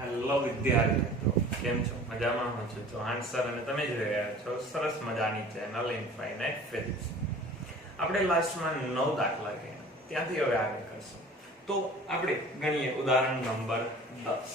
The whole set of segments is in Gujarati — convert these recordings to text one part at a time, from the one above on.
હેલો વિદ્યાર્થી મિત્રો, કેમ છો? મજામાં હો છો? તો આન્સર અને તમે જોઈ રહ્યા છો સરસ મજાની ચેનલ ઇનફાઇનાઇટ ફિઝિક્સ. આપણે લાસ્ટમાં 9 દાખલા ગયા, ત્યાંથી હવે આગળ કરશું. તો આપણે ગણીએ ઉદાહરણ નંબર 10.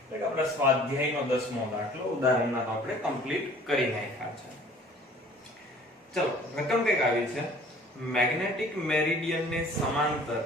એટલે આપણા સ્વાધ્યાયનો 10મો દાખલો ઉદાહરણના તો આપણે કમ્પ્લીટ કરી નાખ્યા છે. ચલો, રકમ કઈક આવી છે. મેગ્નેટિક મેરિડિયનને સમાંતર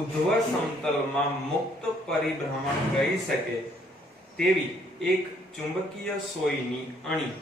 ઉધ્વ સમતલમાં મુક્ત પરિભ્રમણ કરી શકે તેવી એક ચુંબકીય સોયની અણી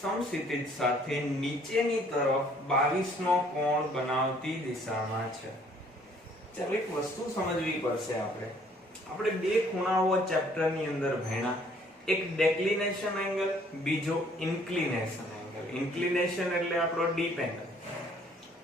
સમક્ષિતિજ સાથે નીચેની તરફ 22 નો કોણ બનાવતી દિશામાં છે. ચાલો, એક વસ્તુ સમજવી પડશે. આપણે બે ખૂણાઓ ચેપ્ટરની અંદર ભણ્યા, એક ડેક્લિનેશન એંગલ, બીજો ઇન્ક્લિનેશન એંગલ. ઇન્ક્લિનેશન એટલે આપણો ડીપ એંગલ.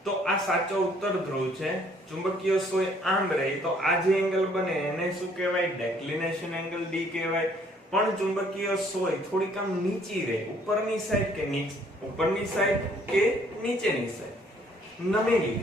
તો આ સાચો ઉત્તર ધ્રુવ છે, ચુંબકીય સોય આમ રહી તો આ જે એંગલ બને એને શું કહેવાય? ડેક્લિનેશન એંગલ ડી કહેવાય. પણ ચુંબકીય સોય થોડીક આમ નીચી રહે, ઉપરની સાઈડ કે નીચે, ઉપરની સાઈડ કે નીચેની સાઈડ, નમેલી,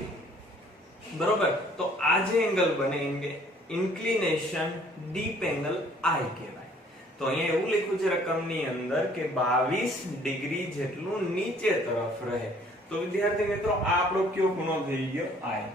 બરોબર. તો આ જે એંગલ બને એને ઇન્ક્લિનેશન ડીપ એંગલ આઈ કહેવાય. તો અહીંયા એવું લખ્યું છે રકમની અંદર કે 22 ડિગ્રી જેટલું નીચે તરફ રહે. તો વિદ્યાર્થી મિત્રો, આ આપણો કયો ખૂણો થઈ ગયો? આઈ.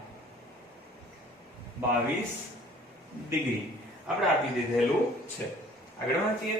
22 ડિગ્રી આપણે આપી દીધેલું છે. આગળ વાંચીએ.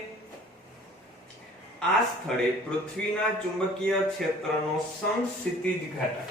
આ સ્થળે પૃથ્વીના ચુંબકીય ક્ષેત્રનો સમક્ષિતિજ ઘટક,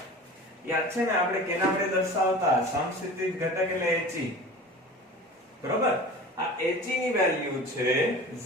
યાદ છે ને આપણે કેના આપણે દર્શાવતા? સમક્ષિતિજ ઘટક એટલે HE, બરોબર. આ HE ની વેલ્યુ છે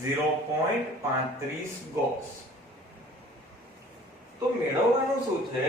0.35 ગોસ. તો મેળવવાનું શું છે?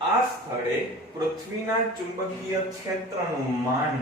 આ સ્થળે પૃથ્વીના ચુંબકીય ક્ષેત્રનું માન,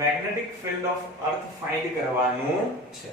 magnetic field of earth find કરવાનું છે.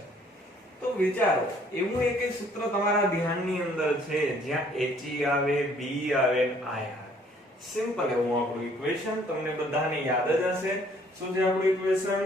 તો વિચારો, એવું એક સૂત્ર તમારા ધ્યાનની અંદર છે જ્યાં HE આવે, B આવે, I આવે. સિમ્પલ એવું આપણું ઇક્વેશન તમને બધાને યાદ જ હશે. શું છે આપણું equation?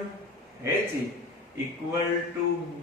HE =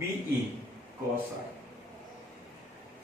BE cos I.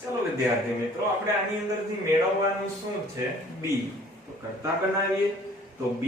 ચલો વિદ્યાર્થી મિત્રો, આપણે આની અંદરથી મેળવવાનું શું છે? B. તો કરતા બનાવીએ તો B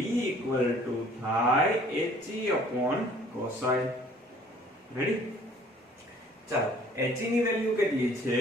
= થાય HE/cos I. રેડી? ચાલો, HE ની વેલ્યુ કેટલી છે?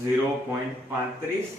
0.35.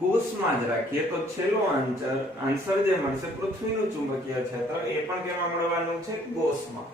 ગોસમાં જ રાખીએ તો છેલ્લો આન્સર જે મળશે પૃથ્વીનું ચુંબકીય ક્ષેત્ર, એ પણ કેમાં મળવાનું છે? ગોસમાં.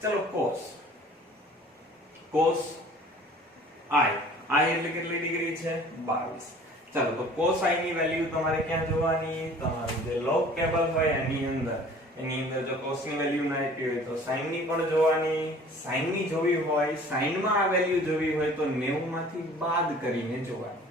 ચલો, cos I એટલે કેટલી ડિગ્રી છે? 22. ચાલો, તો cos I ની વેલ્યુ તમારે ક્યાં જોવાની? તમારું જે લોગ ટેબલ હોય એની અંદર જો cos ની વેલ્યુ ના આપી હોય તો sin ની પણ જોવાની. sin ની જોવી હોય, sin માં આ વેલ્યુ જોવી હોય તો 90 માંથી બાદ કરીને જોવાની.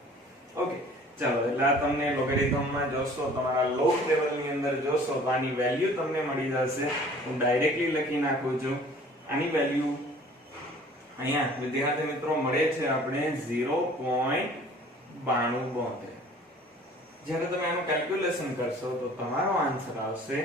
ઓકે, ચાલો, એટલે આ તમને લોગેરિધમમાં જોશો, તમારા લોગ ટેબલ ની અંદર જોશો તો આની વેલ્યુ તમને મળી જશે. હું ડાયરેક્ટલી લખી નાખું છું. આની વેલ્યુ અહીંયા વિદ્યાર્થી મિત્રો મળે છે આપણે 0.92. જ્યારે તમે આનું કેલ્ક્યુલેશન કરશો તો તમારો આન્સર આવશે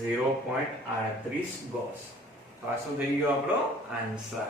0.38 ગોસ. તો આ શું થઈ ગયો આપણો આન્સર?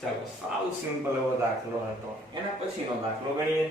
ચાલો, સાવ સિમ્પલ એવો દાખલો હતો. એના પછીનો દાખલો ગણીએ.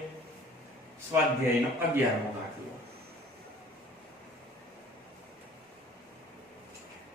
સ્વાધ્યાયનો 11મો દાખલો.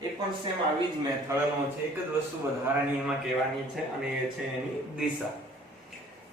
એ પણ સેમ આવી જ મેથડનો છે. એક જ વસ્તુ વધારાની એમાં કહેવાની છે અને એ છે એની દિશા.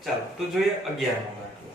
ચાલો, તો જોઈએ 11મો દાખલો.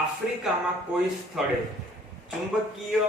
આફ્રિકામાં કોઈ સ્થળે ચુંબકીય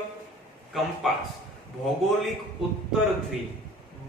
કંપાસ ભૌગોલિક ઉત્તરથી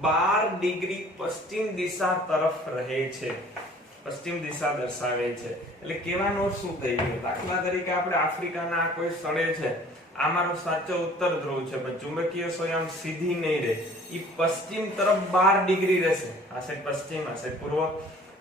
12 ડિગ્રી પશ્ચિમ દિશા તરફ રહે છે. પશ્ચિમ દિશા દર્શાવે છે. એટલે કહેવાનો શું થઈ ગયું? દાખલા તરીકે આપણે આફ્રિકાના કોઈ સ્થળે છે, આ મારો સાચો ઉત્તર ધ્રુવ છે, પણ ચુંબકીય સોય આમ સીધી નહીં રહે, ઈ પશ્ચિમ તરફ 12 ડિગ્રી રહેશે. આ સાઈડ પશ્ચિમ, આ સાઈડ પૂર્વ.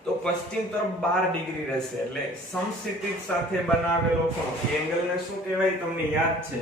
તો પશ્ચિમ તરફ 12 ડિગ્રી રહેશે. એટલે સમક્ષિતિજ સાથે બનાવેલો ખૂણો, એ એંગલને શું કહેવાય? તમને યાદ છે,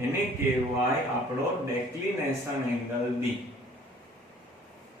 એને કહેવાય આપણો ડેક્લિનેશન એંગલ D.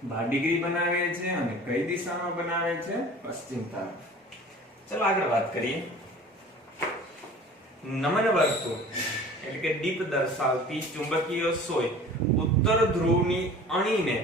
12 ડિગ્રી બનાવે છે અને કઈ દિશામાં બનાવે છે? પશ્ચિમ તરફ. ચલો આગળ વાત કરીએ. નમન વર્તુળ એટલે કે દીપ દર્શાવતી ચુંબકીય સોય ઉત્તર ધ્રુવની અણીને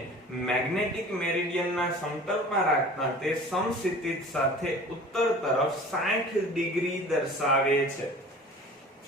મેગ્નેટિક મેરિડિયનના સમતલમાં રાખતા તે સમક્ષિતિજ સાથે ઉત્તર તરફ 60 ડિગ્રી દર્શાવે છે.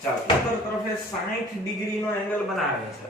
ચાલો, ઉત્તર તરફ 60 ડિગ્રીનો એંગલ બનાવે છે.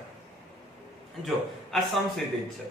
જો આ સમક્ષિતિજ છે,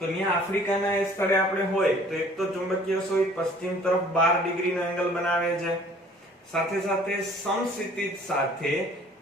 તો ત્યાં આફ્રિકાના એ સ્થળે આપણે હોય તો એક તો ચુંબકીય સોય પશ્ચિમ તરફ 12 ડિગ્રીનો એંગલ બનાવે છે, સાથે સાથે સમક્ષિતિજ સાથે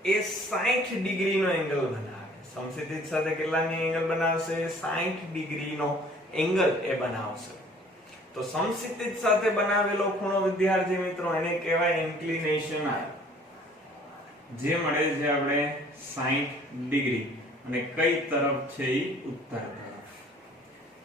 એ 60 ડિગ્રીનો એંગલ બનાવે. સમક્ષિતિજ સાથે કેટલાની એંગલ બનાવશે? 60 ડિગ્રીનો એંગલ એ બનાવશે. તો સમક્ષિતિજ સાથે બનાવેલો ખૂણો વિદ્યાર્થી મિત્રો એને કહેવાય ઇન્ક્લિનેશન આય, જે મળે છે આપણે 60 ડિગ્રી અને કઈ તરફ છે ઈ ઉત્તર તરફ.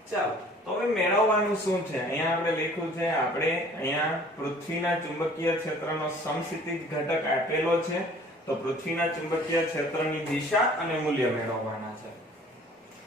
ચાલો તો હવે મેળવવાનું શું છે? અહીંયા આપણે લખ્યું છે, આપણે અહીંયા પૃથ્વીના ચુંબકીય ક્ષેત્રનો સમક્ષિતિજ ઘટક આપેલો છે, તો પૃથ્વીના ચુંબકીય ક્ષેત્રની દિશા અને મૂલ્ય મેળવવાના છે.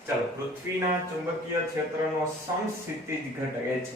ચાલો, પૃથ્વીના ચુંબકીય ક્ષેત્રનો સમક્ષિતિજ ઘટક H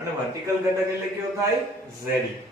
અને વર્ટિકલ ઘટક એટલે કયો થાય? ZE.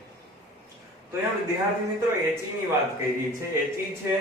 તો અહીંયા વિદ્યાર્થી મિત્રો HE ની વાત કરી છે. HE છે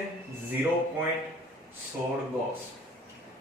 0.16 ગોસ.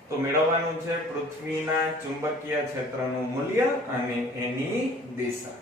તો મેળવવાનું છે પૃથ્વીના ચુંબકીય ક્ષેત્રનું મૂલ્ય અને એની દિશા.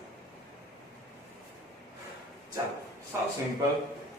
ચાલો, સાવ સિમ્પલ.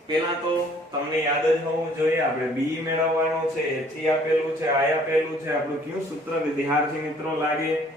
પહેલા તો તમને યાદ જ હોવું જોઈએ, આપણે B મેળવવાનો છે, HE આપેલું છે, I આપેલું છે. આપણું કયું સૂત્ર વિદ્યાર્થી મિત્રો લાગે?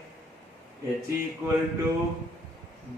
HE =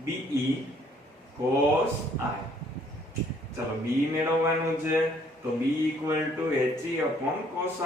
BE cos I. ચાલો, B મેળવવાનું છે તો B = HE cos I.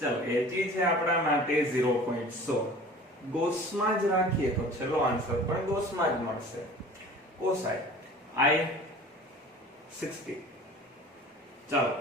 ચાલો, HE છે આપણા માટે 0.16. ગોસમાં જ રાખીએ તો છેલ્લો આન્સર પણ ગોસમાં જ મળશે. cos I 60. ચાલો,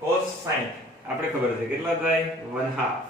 cos 60 આપણે ખબર છે કેટલા થાય? 1/2.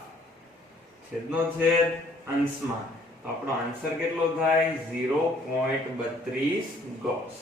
છેદનો છેદ અંશમાં, તો આપણો આન્સર કેટલો થાય? 0.32 ગોસ.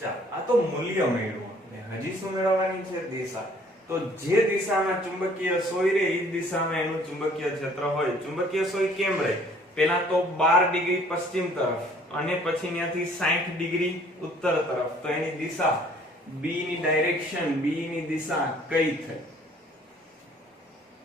ચાલો, આ તો મૂલ્ય મેળવો. હજી શું મેળવવાની છે? દિશા. તો જે દિશામાં ચુંબકીય સોય રહે એ દિશામાં એનું ચુંબકીય ક્ષેત્ર હોય. ચુંબકીય સોય કેમ રહે? પહેલા તો 12 ડિગ્રી પશ્ચિમ તરફ અને પછી ત્યાંથી 60 ડિગ્રી ઉત્તર તરફ. તો એની દિશા B ની ડાયરેક્શન, B ની દિશા કઈ થઈ?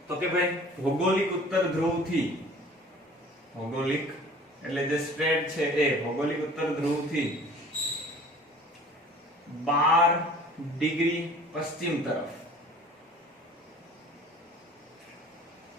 તો કે ભાઈ ભૌગોલિક ઉત્તર ધ્રુવથી, ભૌગોલિક એટલે જે સ્ટ્રેટ છે એ ભૌગોલિક ઉત્તર ધ્રુવથી 12 ડિગ્રી પશ્ચિમ તરફ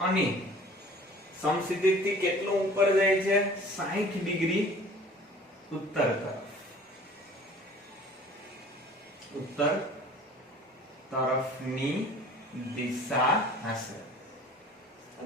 અને સમક્ષિતિજથી કેટલું ઉપર જાય છે? 60 ડિગ્રી ઉત્તર તરફ. ઉત્તર તરફની દિશા હશે.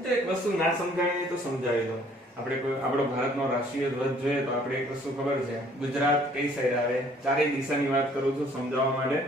તો એક વસ્તુ ના સમજાણી તો સમજાવી દો. આપણે કોઈ આપણો ભારતનો રાષ્ટ્રીય ધ્વજ જોઈએ તો આપણે એક વસ્તુ ખબર છે, ગુજરાત કઈ સાઈડ આવે? ચારેય દિશાની વાત કરું છું સમજાવવા માટે.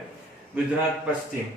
ગુજરાત પશ્ચિમ.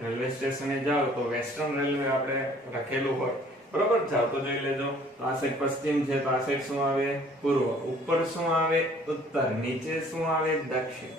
રેલવે સ્ટેશને જાઓ તો વેસ્ટર્ન રેલવે આપણે રાખેલું હોય, બરોબર? જાઓ તો જોઈ લેજો. તો આ સાઈડ પશ્ચિમ છે તો આ સાઈડ શું આવે? પૂર્વ. ઉપર શું આવે? ઉત્તર. નીચે શું આવે? દક્ષિણ.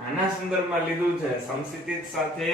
આના સંદર્ભમાં લીધું છે. સમક્ષિતિજ સાથે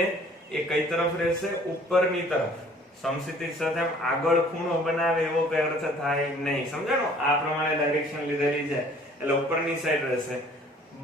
એ કઈ તરફ રહેશે? ઉપરની તરફ. સમક્ષિતિજ સાથે આમ આગળ ખૂણો બનાવે એવો કઈ અર્થ થાય નહીં. સમજાણો? આ પ્રમાણે ડાયરેક્શન લીધેલી છે એટલે ઉપરની સાઈડ રહેશે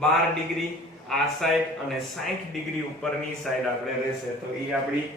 12 ડિગ્રી આ સાઈડ અને 60 ડિગ્રી ઉપરની સાઈડ આપણે રહેશે. તો એ આપણી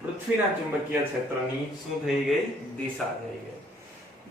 પૃથ્વીના ચુંબકીય ક્ષેત્રની શું થઈ ગઈ? દિશા થઈ ગઈ.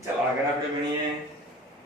ચાલો આગળ આપણે ભણીએ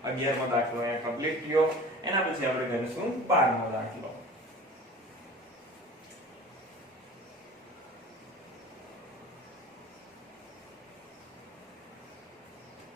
11મો દાખલો અહીંયા કમ્પ્લીટ થયો. એના પછી આપણે ગણીશું 12મો દાખલો.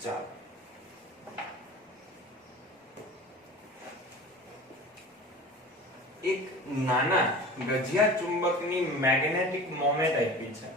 ચાલો, એક નાના ગજિયા ચુંબકની મેગ્નેટિક મોમેન્ટ આપી છે.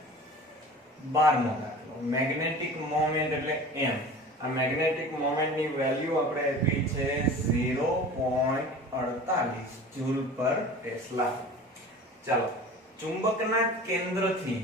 12મો દાખલો. મેગ્નેટિક મોમેન્ટ એટલે m. આ મેગ્નેટિક મોમેન્ટની વેલ્યુ આપણે આપી છે 0.48 જૂલ પર ટેસ્લા. ચાલો, ચુંબકના કેન્દ્રથી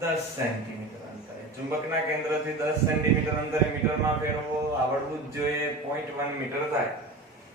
10 સેન્ટીમીટર અંતરે, ચુંબકના કેન્દ્રથી 10 સેન્ટીમીટર અંતરે મીટરમાં ફેરવો આવડવું જ જોઈએ. 0.1 મીટર થાય.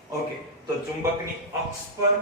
ઓકે, તો ચુંબકની અક્ષ પર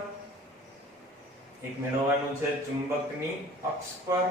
એક મેળવવાનું છે, ચુંબકની અક્ષ પર,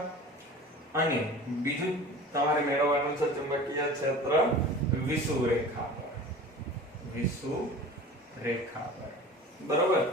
અને બીજું તમારે મેળવવાનું છે ચુંબકીય ક્ષેત્ર વિષુવ રેખા પર. વિષુવ રેખા પર, બરોબર?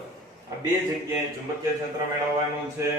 આ બે જગ્યાએ ચુંબકીય ક્ષેત્ર મેળવવાનું છે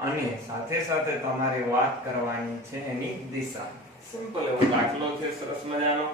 અને સાથે સાથે તમારે વાત કરવાની છે એની દિશા. સિમ્પલ એવો દાખલો છે, સરસ મજાનો.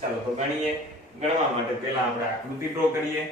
ચાલો તો ગણીએ. ગણવા માટે પહેલા આપણે આકૃતિ ડ્રો કરીએ.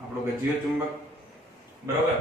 આપણો ગજિયો ચુંબક, બરોબર?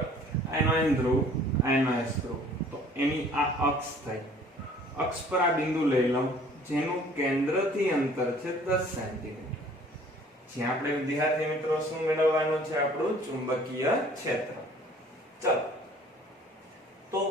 આયનો એન ધ્રુવ, આયનો એસ ધ્રુવ. તો એની આ અક્ષ થઈ, અક્ષ પર આ બિંદુ લઈ લઉં જેનું કેન્દ્રથી અંતર છે 10 સેન્ટીમીટર. જ્યાં આપણે વિદ્યાર્થી મિત્રો શું મેળવવાનું છે? આપણું ચુંબકીય ક્ષેત્ર. ચાલો તો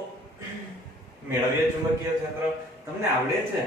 મેળવીએ ચુંબકીય ક્ષેત્ર. તમને આવડે છે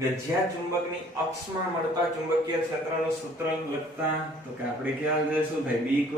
ગજિયા ચુંબકની અક્ષમાં મળતા ચુંબકીય ક્ષેત્રનું સૂત્ર લખતા? તો કે આપણે ખ્યાલ છે શું થાય? B =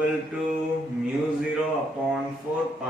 μ0/4π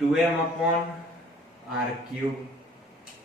2m/r³.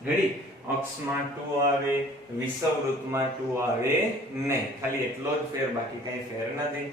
રેડી? અક્ષમાં 2 આવે, વિષુવવૃત્તમાં 2 આવે નહીં, ખાલી એટલો જ ફેર, બાકી કઈ ફેર નથી.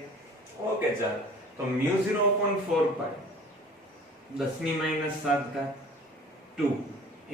ઓકે ચાલો, તો μ0/4π 10⁻⁷ 2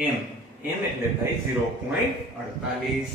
m એટલે થાય 0.48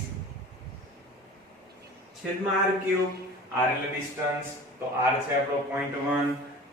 છેદમાં r³. r એટલે ડિસ્ટન્સ, તો r છે આપણો 0.1.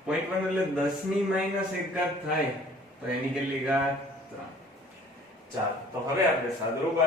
0.1 એટલે 10⁻1 થાય, તો એની કેટલી ઘાત? 3. ચાલો તો હવે આપણે સાદરૂપ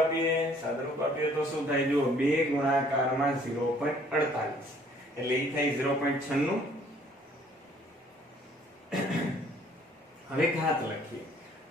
આપીએ તો શું થાય? જો 2 ગુણાકારમાં 0.48 એટલે ઈ થાય 0.96. હવે ઘાત લખીએ.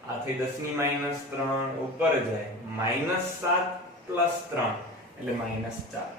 આ થઈ 10⁻3, ઉપર જાય -7 + 3 એટલે -4.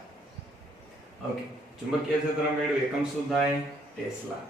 ઓકે, ચુંબકીય ક્ષેત્ર મેળવ્યું. એકમ શું થાય? ટેસ્લા.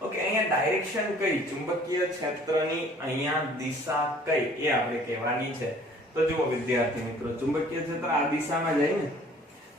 ઓકે, અહીંયા ડાયરેક્શન કઈ? ચુંબકીય ક્ષેત્રની અહીંયા દિશા કઈ એ આપણે કહેવાની છે. તો જુઓ વિદ્યાર્થી મિત્રો, ચુંબકીય ક્ષેત્ર આ દિશામાં જાય ને,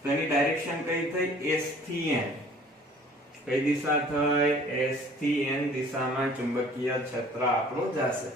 તો એની ડાયરેક્શન કઈ થઈ? S થી N. કઈ દિશા થઈ? S થી N દિશામાં ચુંબકીય ક્ષેત્ર આપણું જશે.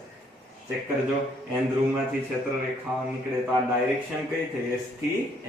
ચેક કરજો, N ધ્રુવમાંથી ક્ષેત્ર રેખાઓ નીકળે તો આ ડાયરેક્શન કઈ થઈ? S થી N.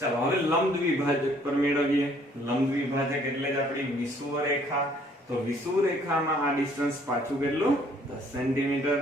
ચાલો હવે લંબ દ્વિભાજક પર મેળવીએ. લંબ દ્વિભાજક એટલે જ આપણી વિષુવ રેખા. તો વિષુવ રેખામાં આ ડિસ્ટન્સ પાછું કેટલું? 10 સેન્ટીમીટર.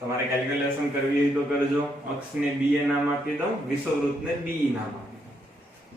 તમારે કેલ્ક્યુલેશન કરવી હોય તો કરજો. અક્ષને B એ નામ આપી દઉં, વિષુવવૃત્તને B નામ આપી દઉં.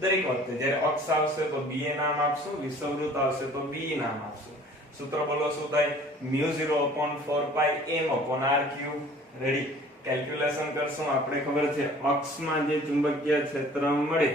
દરેક વખતે જ્યારે અક્ષ આવશે તો B એ નામ આપશું, વિષુવવૃત્ત આવશે તો B નામ આપશું. સૂત્ર બોલો શું થાય? μ0/4π m/r³. રેડી? કેલ્ક્યુલેશન કરશું. આપણે ખબર છે અક્ષમાં જે ચુંબકીય ક્ષેત્ર મળે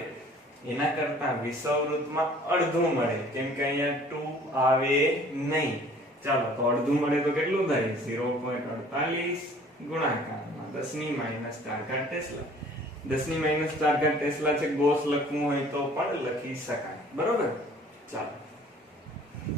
એના કરતા વિષુવવૃત્તમાં અડધું મળે, કેમ કે અહીંયા 2 આવે નહીં. ચાલો તો અડધું મળે તો કેટલું થાય? 0.48 ગુણાકારમાં 10⁻⁴ ટેસ્લા. 10⁻⁴ ટેસ્લા છે. ગોસ લખવું હોય તો પણ લખી શકાય. બરોબર? ચાલો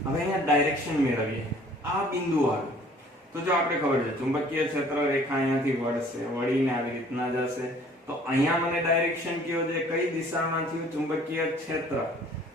હવે અહીંયા ડાયરેક્શન મેળવીએ. આ બિંદુ આવે તો જો આપણે ખબર છે ચુંબકીય ક્ષેત્ર રેખા અહીંયાથી વળશે, વળીને આવી રીતના જશે. તો અહીંયા મને ડાયરેક્શન કયો છે? કઈ દિશામાં થયું ચુંબકીય ક્ષેત્ર?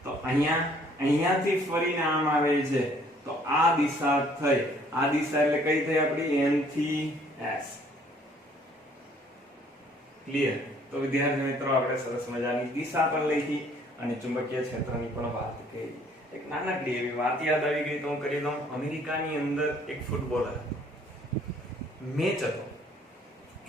તો અહીંયાથી ફરીને આમ આવે છે, તો આ દિશા થઈ. આ દિશા એટલે કઈ થઈ આપણી? N થી S. ક્લિયર? તો વિદ્યાર્થી મિત્રો આપણે સરસ મજાની દિશા પણ લખી અને ચુંબકીય ક્ષેત્રની પણ વાત કરી. એક નાનકડી એવી વાત યાદ આવી ગઈ તો હું કરી દઉં. અમેરિકાની અંદર એક ફૂટબોલર હતો, મેચ હતો,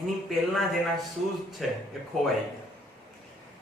એની પહેલા જેના શૂઝ છે એ ખોવાઈ ગયા.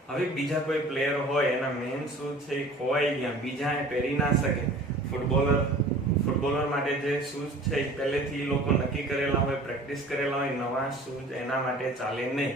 હવે બીજા કોઈ પ્લેયર હોય એના મેન શૂઝ છે એ ખોવાઈ ગયા, બીજા એ પહેરી ના શકે. ફૂટબોલર માટે જે શૂઝ છે એ પહેલેથી લોકો નક્કી કરેલા હોય, પ્રેક્ટિસ કરેલા હોય, નવા શૂઝ એના માટે ચાલે નહીં.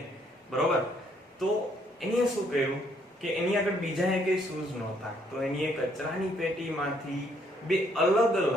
બરોબર? તો એની શું કર્યું કે એની આગળ બીજા એકેય શૂઝ નહોતા, તો એની કચરાની પેટીમાંથી 2 અલગ અલગ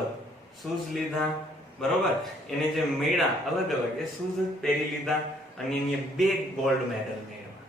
શૂઝ લીધા. બરોબર? એને જે મળ્યા અલગ અલગ એ શૂઝ પહેરી લીધા અને એની 2 ગોલ્ડ મેડલ મેળવ્યા.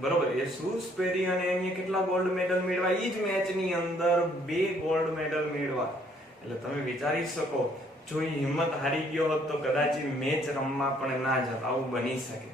બરોબર? એ શૂઝ પહેરી અને એને કેટલા ગોલ્ડ મેડલ મેળવ્યા? ઈ જ મેચની અંદર 2 ગોલ્ડ મેડલ મેળવ્યા. એટલે તમે વિચારી શકો, જો એ હિંમત હારી ગયો હોત તો કદાચ મેચ રમવા પણ ના જત. આવું બની શકે.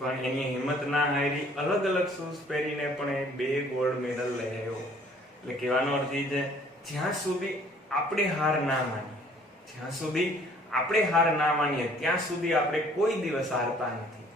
પણ એની હિંમત ના હારી, અલગ અલગ શૂઝ પહેરીને પણ એ 2 ગોલ્ડ મેડલ લઈ આવ્યો. એટલે કહેવાનો અર્થ એ છે, જ્યાં સુધી આપણે હાર ના માનીએ ત્યાં સુધી આપણે કોઈ દિવસ હારતા નથી.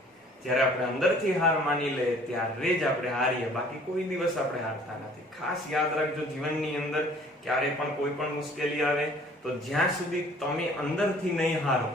જ્યારે આપણે અંદરથી હાર માની લઈએ ત્યારે જ આપણે હારીએ, બાકી કોઈ દિવસ આપણે હારતા નથી. ખાસ યાદ રાખજો, જીવનની અંદર ક્યારે પણ કોઈ પણ મુશ્કેલી આવે તો જ્યાં સુધી તમે અંદરથી નહીં હારો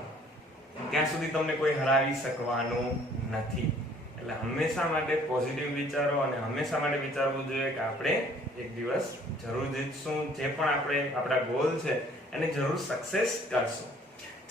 ત્યાં સુધી તમને કોઈ હરાવી શકવાનું નથી. એટલે હંમેશા માટે પોઝિટિવ વિચારો અને હંમેશા માટે વિચારવું જોઈએ કે આપણે એક દિવસ જરૂર જીતશું. જે પણ આપણે આપણા ગોલ છે એને જરૂર સક્સેસ કરશું.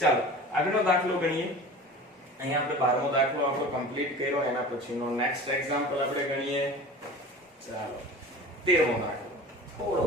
ચાલો આગળનો દાખલો ગણીએ. અહીંયા આપણે 12મો દાખલો આપણો કમ્પ્લીટ કર્યો, એના પછીનો નેક્સ્ટ એક્ઝામ્પલ આપણે ગણીએ. ચાલો 13મો દાખલો થોડો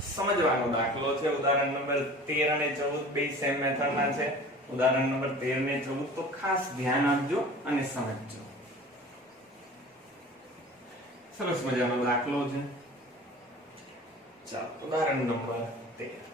સમજવાનો દાખલો છે. ઉદાહરણ નંબર 13 અને 14 બે સેમ મેથડના છે. ઉદાહરણ નંબર 13 ને 14 તો ખાસ ધ્યાન આપજો અને સમજજો. સરસ મજાનો દાખલો છે. ચાલો ઉદાહરણ નંબર 13.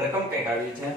રકમ કઈક આવી છે.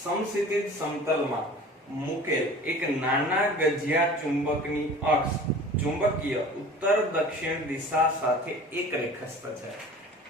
સમક્ષિતિજ સમતલમાં મૂકેલ એક નાના ગજિયા ચુંબકની અક્ષ ચુંબકીય ઉત્તર દક્ષિણ દિશા સાથે એક રેખસ્થ છે.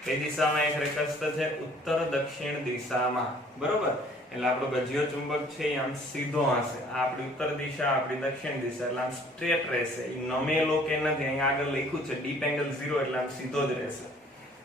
કઈ દિશામાં એક રેખસ્થ છે? ઉત્તર દક્ષિણ દિશામાં. બરોબર. એટલે આપણો ગજિયો ચુંબક છે એ આમ સીધો હશે. આ આપણી ઉત્તર દિશા, આપણી દક્ષિણ દિશા, એટલે આમ સ્ટ્રેટ રહેશે. એ નમેલો કે નથી, અહીં આગળ લખ્યું છે ડીપ એંગલ 0 એટલે આમ સીધો જ રહેશે.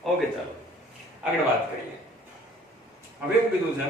ઓકે, ચાલો આગળ વાત કરીએ. હવે એવું કીધું છે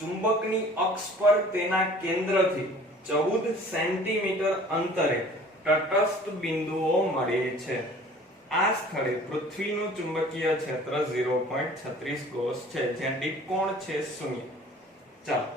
ચુંબકની અક્ષ પર તેના કેન્દ્રથી 14 સેન્ટીમીટર અંતરે તટસ્થ બિંદુઓ મળે છે. આ સ્થળે પૃથ્વીનું ચુંબકીય ક્ષેત્ર 0.36 કોસ છે, જ્યાં દીપ કોણ છે 0. ચાલો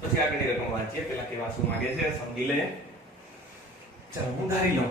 પછી આગળની રકમ વાંચીએ. પેલા કેવા શું માંગે છે સમજી લઈએ. ચાલો હું ધારી લઉં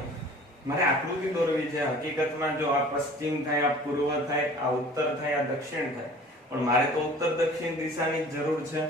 મારે આકૃતિ દોરવી છે. હકીકતમાં જો આ પશ્ચિમ થાય, આ પૂર્વ થાય, આ ઉત્તર થાય, આ દક્ષિણ થાય, પણ મારે તો ઉત્તર દક્ષિણ દિશાની જરૂર છે.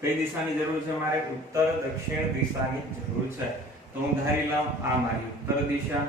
કઈ દિશાની જરૂર છે? મારે ઉત્તર દક્ષિણ દિશાની જરૂર છે. તો હું ધારી લઉં આ મારી ઉત્તર દિશા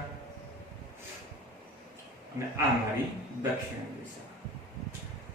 અને આ મારી દક્ષિણ દિશા.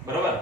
બરોબર.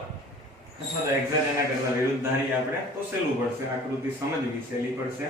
અથવા તો એક્ઝેક્ટ એના કરતા વિરુદ્ધ ધારીએ આપણે તો સહેલું પડશે. આકૃતિ સમજવી સહેલી પડશે.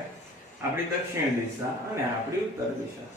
આપણી દક્ષિણ દિશા અને આપણી ઉત્તર દિશા.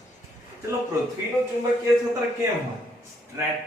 ચલો પૃથ્વીનું ચુંબકીય ક્ષેત્ર કેમ હોય? સ્ટ્રેટ.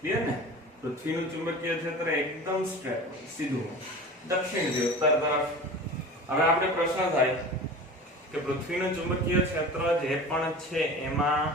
ક્લિયર ને? પૃથ્વીનું ચુંબકીય ક્ષેત્ર એકદમ સ્ટ્રેટ સીધું દક્ષિણથી ઉત્તર તરફ. હવે આપણે પ્રશ્ન થાય કે પૃથ્વીનું ચુંબકીય ક્ષેત્ર જે પણ છે એમાં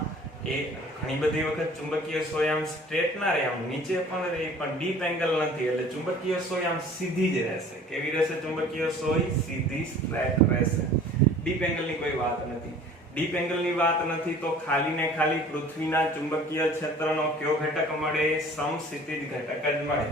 એ ઘણી બધી વખત ચુંબકીય સોય આમ સ્ટ્રેટ ના રહે, આમ નીચે પણ રહે, પણ ડીપ એંગલ નથી. એટલે ચુંબકીય સોય આમ સીધી જ રહેશે. કેવી રહેશે ચુંબકીય સોય? સીધી સ્ટ્રેટ રહેશે. ડીપ એંગલની કોઈ વાત નથી. ડીપ એંગલની વાત નથી તો ખાલી ને ખાલી પૃથ્વીના ચુંબકીય ક્ષેત્રનો કયો ઘટક મળે? સમક્ષિતિજ ઘટક જ મળે.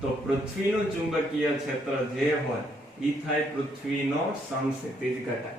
તો પૃથ્વીનું ચુંબકીય ક્ષેત્ર જે હોય ઈ થાય પૃથ્વીનો સમક્ષિતિજ ઘટક.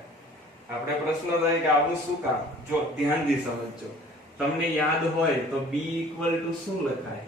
આપણે પ્રશ્ન થાય કે આવું શું કામ? જો ધ્યાનથી સમજજો. તમને યાદ હોય તો B = શું લખાય?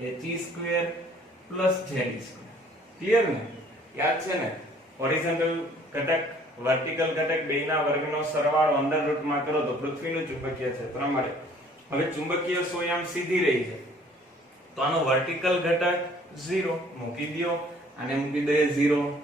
he² + ze². ક્લિયર ને? યાદ છે ને? હોરિઝોન્ટલ ઘટક, વર્ટિકલ ઘટક બેયના વર્ગનો સરવાળો અંડર રૂટમાં કરો તો પૃથ્વીનું ચુંબકીય ક્ષેત્ર મળે. હવે ચુંબકીય સોય આમ સીધી રહી છે તો આનો વર્ટિકલ ઘટક 0 મૂકી દો, આને મૂકી દઈએ 0.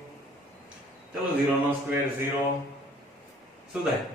ચલો 0² 0 શું થાય?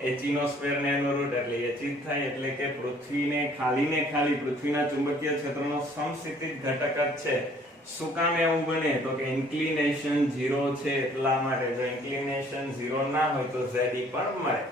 he² ને એનો રૂટ એટલે h થાય. એટલે કે પૃથ્વીને ખાલી પૃથ્વીના ચુંબકીય ક્ષેત્રનો સમક્ષિતિજ ઘટક જ છે. શું કામ એવું બને? તો કે ઇન્ક્લિનેશન 0 છે એટલા માટે. જો ઇન્ક્લિનેશન 0 ના હોય તો ze પણ મળે.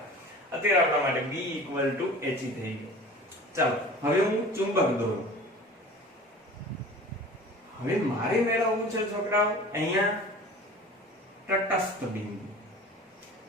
અત્યારે આપણા માટે B = he થઈ ગયું. ચાલો હવે હું ચુંબક દોરું. હવે મારે મેળવવું છે છોકરાઓ અહીંયા તટસ્થ બિંદુ.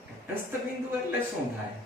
તટસ્થ બિંદુ એટલે શું થાય?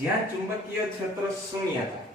જ્યાં ચુંબકીય ક્ષેત્ર શૂન્ય થાય.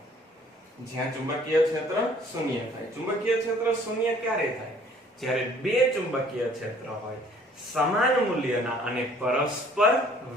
જ્યાં ચુંબકીય ક્ષેત્ર શૂન્ય થાય. ચુંબકીય ક્ષેત્ર શૂન્ય ક્યારે થાય? જ્યારે બે ચુંબકીય ક્ષેત્ર હોય સમાન મૂલ્યના અને પરસ્પર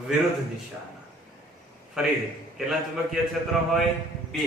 વિરુદ્ધ દિશાના. ફરીથી કેટલા ચુંબકીય ક્ષેત્ર હોય? બે.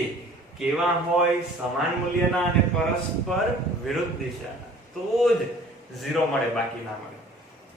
કેવા હોય? સમાન મૂલ્યના અને પરસ્પર વિરુદ્ધ દિશાના. તો જ 0 મળે, બાકી ના મળે.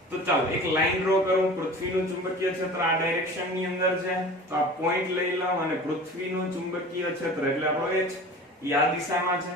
તો ચાલો એક લાઈન ડ્રો કરું. પૃથ્વીનું ચુંબકીય ક્ષેત્ર આ ડાયરેક્શન ની અંદર છે તો આ પોઈન્ટ લઈ લઉં અને પૃથ્વીનું ચુંબકીય ક્ષેત્ર એટલે આપણો h ઈ આ દિશામાં છે.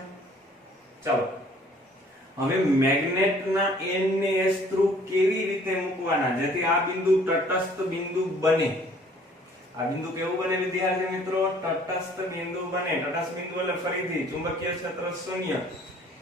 ચાલો હવે મેગ્નેટના n ને s થ્રુ કેવી રીતે મૂકવાના જેથી આ બિંદુ તટસ્થ બિંદુ બને? આ બિંદુ કેવું બને વિદ્યાર્થી મિત્રો? તટસ્થ બિંદુ બને. તટસ્થ બિંદુ એટલે ફરીથી ચુંબકીય ક્ષેત્ર શૂન્ય.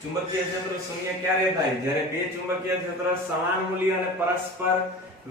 ચુંબકીય ક્ષેત્ર શૂન્ય ક્યારે થાય? જ્યારે બે ચુંબકીય ક્ષેત્ર સમાન મૂલ્ય અને પરસ્પર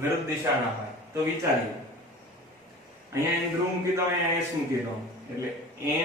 વિરુદ્ધ દિશાના હોય. તો વિચારીએ. અહીંયા n ધ્રુવ મૂકી દો, અહીંયા s મૂકી દો. એટલે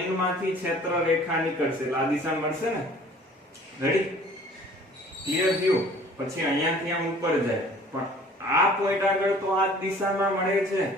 n માંથી ક્ષેત્ર રેખા નીકળશે એટલે આ દિશા મળશે ને. રેડી? ક્લિયર થયું? પછી અહીંયાથી આમ ઉપર જાય પણ આ પોઈન્ટ આગળ તો આ દિશામાં મળે છે.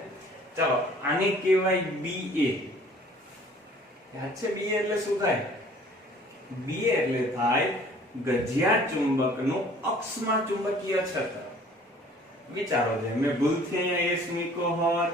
ચાલો આને કહેવાય BA. યાદ છે BA એટલે શું થાય? BA એટલે થાય ગજિયા ચુંબકનું અક્ષમાં ચુંબકીય ક્ષેત્ર. વિચારો છે મેં ભૂલથી અહીંયા s મૂક્યો હોત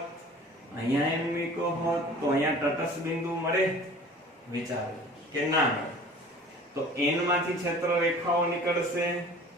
અહીંયા એમ મૂક્યો હોત તો અહીંયા તટસ્થ બિંદુ મળે? વિચારો કે ના મળે. તો n માંથી ક્ષેત્ર રેખાઓ નીકળશે,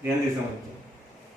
ધ્યાનથી સમજજો.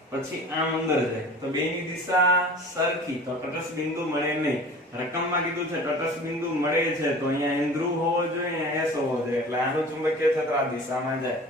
પછી આમ અંદર જાય તો બેની દિશા સરખી, તો તટસ્થ બિંદુ મળે નહીં. રકમમાં કીધું છે તટસ્થ બિંદુ મળે છે તો અહીંયા n ધ્રુવ હોવો જોઈએ, અહીંયા s હોવો જોઈએ, એટલે આનું ચુંબકીય ક્ષેત્ર આ દિશામાં જાય.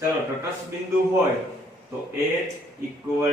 ચલો તટસ્થ બિંદુ હોય તો h = ba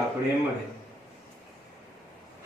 આપણે મળે.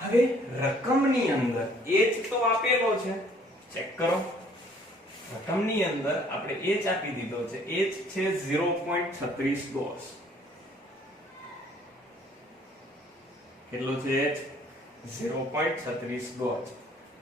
હવે રકમની અંદર h તો આપેલો છે, ચેક કરો. રકમની અંદર આપણે h આપી દીધો છે, h છે 0.36 ગોસ. કેટલો છે h? 0.36 ગોસ.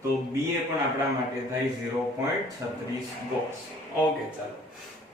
તો ba પણ આપણા માટે થાય 0.36 ગોસ. ઓકે ચાલો.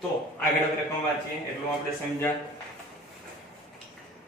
તો આગળ રકમ વાંચીએ એટલું આપણે સમજ્યા.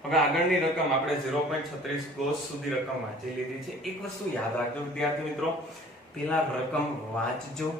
હવે આગળની રકમ આપણે 0.36 ગોસ સુધી રકમ વાંચી લીધી છે. એક વસ્તુ યાદ રાખજો વિદ્યાર્થી મિત્રો, પેલા રકમ વાંચજો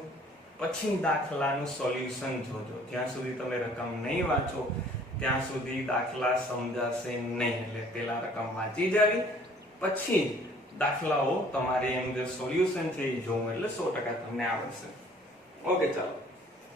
પછી દાખલાનું સોલ્યુશન જોજો. જ્યાં સુધી તમે રકમ નહીં વાંચો ત્યાં સુધી દાખલા સમજાશે નહીં. એટલે પેલા રકમ વાંચી જાવી પછી દાખલાઓ તમારે એમ જે સોલ્યુશન છે એ જોવું, એટલે 100% તમને આવડશે. ઓકે ચાલો.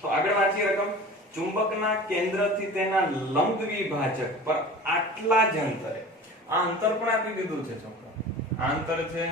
તો આગળ વાંચીએ રકમ. ચુંબકના કેન્દ્રથી તેના લંબ દ્વિભાજક પર આટલા જ અંતરે, આ અંતર પણ આપી દીધું છે ચોક્કસ. આ અંતર છે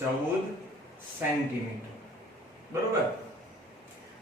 14 સેન્ટીમીટર, બરોબર.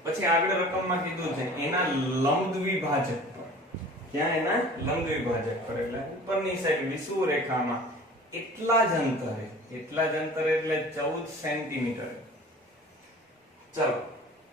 પછી આગળ રકમમાં કીધું છે એના લંબ દ્વિભાજક પર. ક્યાં? એના લંબ દ્વિભાજક પર, એટલે ઉપરની સાઈડ વિષુવવૃત્ત રેખામાં એટલા જ અંતરે, એટલા જ અંતરે એટલે 14 સેન્ટીમીટર. ચલો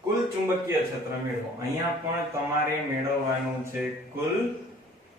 કુલ ચુંબકીય ક્ષેત્ર મેળવો. અહીંયા પણ તમારે મેળવવાનું છે કુલ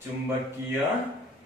ચુંબકીય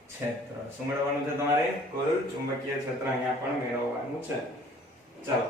ક્ષેત્ર. શું મેળવવાનું છે તમારે? કુલ ચુંબકીય ક્ષેત્ર અહીંયા પણ મેળવવાનું છે. ચાલો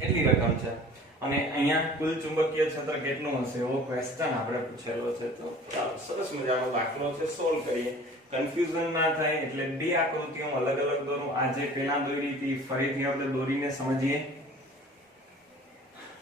એટલી રકમ છે. અને અહીંયા કુલ ચુંબકીય ક્ષેત્ર કેટલું હશે એવો ક્વેશ્ચન આપણે પૂછેલો છે. તો ચાલો સરસ મજાનો દાખલો છે, સોલ્વ કરીએ. કન્ફ્યુઝન ના થાય એટલે બે આકૃતિઓ અલગ અલગ દોરું. આજે પેલા દોરી હતી ફરીથી આપણે દોરીને સમજીએ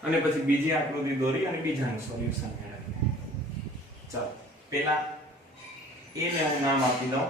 અને પછી બીજી આકૃતિ દોરી અને બીજાનું સોલ્યુશન મેળવીએ. ચાલો પેલા એ ને હું નામ આપી દઉં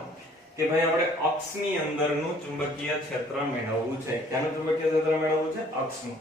કે ભાઈ આપણે અક્ષની અંદરનું ચુંબકીય ક્ષેત્ર મેળવવું છે. ક્યાંનું ચુંબકીય ક્ષેત્ર મેળવવું છે? અક્ષનું.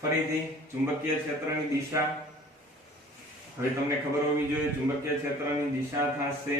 ફરીથી ચુંબકીય ક્ષેત્રની દિશા, હવે તમને ખબર હોવી જોઈએ ચુંબકીય ક્ષેત્રની દિશા થશે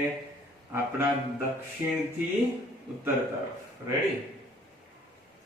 આપણા દક્ષિણથી ઉત્તર તરફ. રેડી?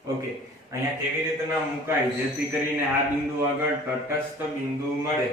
ઓકે. અહીંયા કેવી રીતના મુકાય જેથી કરીને આ બિંદુ આગળ તટસ્થ બિંદુ મળે?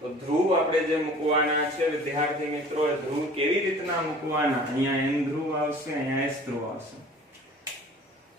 તો ધ્રુવ આપણે જે મૂકવાના છે વિદ્યાર્થી મિત્રો, એ ધ્રુવ કેવી રીતના મૂકવાના? અહીંયા n ધ્રુવ આવશે, અહીંયા s ધ્રુવ આવશે.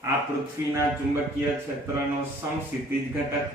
આ પૃથ્વીના ચુંબકીય ક્ષેત્રનો સમક્ષિતિજ ઘટક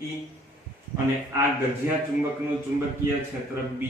He અને આ ગજિયા ચુંબકનું ચુંબકીય ક્ષેત્ર B.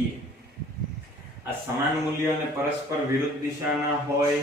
આ સમાન મૂલ્ય અને પરસ્પર વિરુદ્ધ દિશાના હોય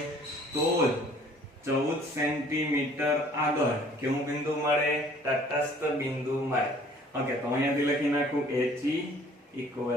તો જ 14 સેન્ટીમીટર આગળ કેવું બિંદુ મળે? તટસ્થ બિંદુ મળે. ઓકે, તો અહીંયાથી લખી નાખું He = ba.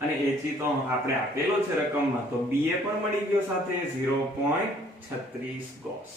અને He તો આપણે આપેલો છે રકમમાં, તો ba પણ મળી ગયો સાથે 0.36 ગોસ.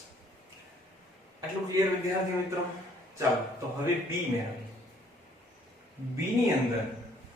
આટલું ક્લિયર વિદ્યાર્થી મિત્રો? ચાલો તો હવે b મેળવીએ. b ની અંદર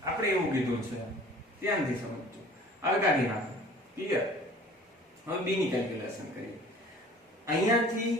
આપણે એવું કીધું છે, ધ્યાનથી સમજજો. હવે કાઢી નાખો. ક્લિયર? હવે b ની કેલ્ક્યુલેશન કરીએ. અહીંયાથી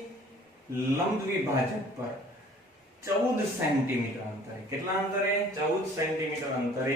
લંબ દ્વિભાજક પર 14 સેન્ટીમીટર અંતરે, કેટલા અંતરે? 14 સેન્ટીમીટર અંતરે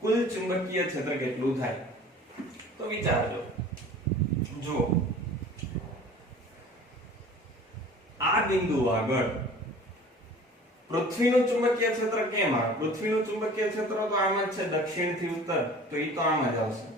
કુલ ચુંબકીય ક્ષેત્ર કેટલું થાય? તો વિચારજો. જુઓ, આ બિંદુ આગળ પૃથ્વીનું ચુંબકીય ક્ષેત્ર કેમ આવે? પૃથ્વીનું ચુંબકીય ક્ષેત્ર તો આમ જ છે, દક્ષિણથી ઉત્તર, તો ઈ તો આમ જ આવશે,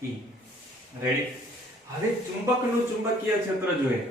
He. રેડી? હવે ચુંબકનું ચુંબકીય ક્ષેત્ર જોઈએ.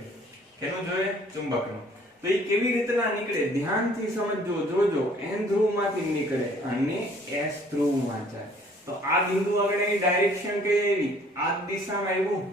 કેનું જોઈએ? ચુંબકનું. તો એ કેવી રીતના નીકળે? ધ્યાનથી સમજજો, જોજો. n ધ્રુવમાંથી નીકળે અને s ધ્રુવમાં જાય. તો આ બિંદુ આગળ એની ડાયરેક્શન કઈ આવી? આ દિશામાં આવ્યું,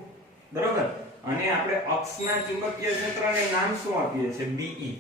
બરોબર? અને આપણે અક્ષના ચુંબકીય ક્ષેત્રને નામ શું આપીએ છીએ? Be.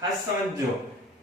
ખાસ સમજજો,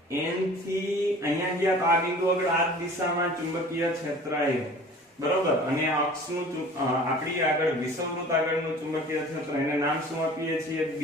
n થી અહીંયા ગયા તો આ બિંદુ આગળ આ દિશામાં ચુંબકીય ક્ષેત્ર આવ્યું, બરોબર? અને અક્ષનું આપણી આગળ વિષુવવૃત્ત આગળનું ચુંબકીય ક્ષેત્ર, એને નામ શું આપીએ છીએ? B.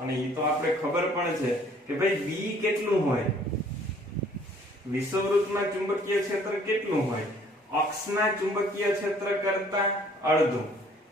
અને એ તો આપણે ખબર પણ છે કે ભાઈ B કેટલું હોય? વિષુવવૃત્તમાં ચુંબકીય ક્ષેત્ર કેટલું હોય? અક્ષના ચુંબકીય ક્ષેત્ર કરતા અડધું.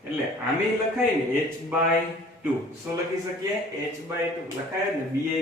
એટલે આમે લખાય ને h/2. શું લખી શકીએ? h/2 લખાય ને. b he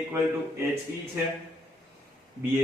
છે. b he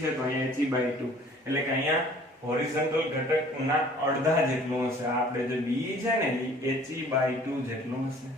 છે તો અહીંયા he/2 એટલે કે અહીંયા હોરિઝોન્ટલ ઘટકના અડધા જેટલું હશે. આપણે જે b છે ને એ he/2 જેટલું હશે.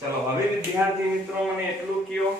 ચલો હવે વિદ્યાર્થી મિત્રો મને એટલું કહો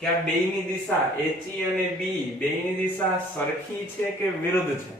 કે આ બેયની દિશા he અને b બેયની દિશા સરખી છે કે વિરુદ્ધ છે?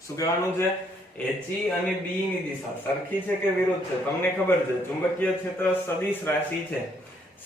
શું કહેવાનું છે? he અને b ની દિશા સરખી છે કે વિરુદ્ધ છે? તમને ખબર છે ચુંબકીય ક્ષેત્ર સદિશ રાશિ છે.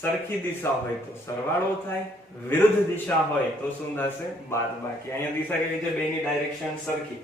સરખી દિશા હોય તો સરવાળો થાય, વિરુદ્ધ દિશા હોય તો શું થશે? બાદબાકી. અહીંયા દિશા કેવી છે? બેની ડાયરેક્શન સરખી.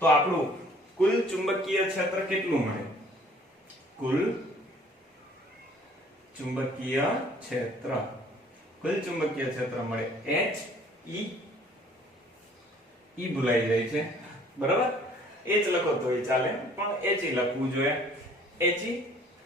તો આપણું કુલ ચુંબકીય ક્ષેત્ર કેટલું મળે? કુલ ચુંબકીય ક્ષેત્ર મળે He. ઈ ભૂલાઈ જાય છે, બરાબર? H લખો તોય ચાલે, પણ He લખવું જોઈએ. He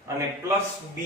અને પ્લસ b,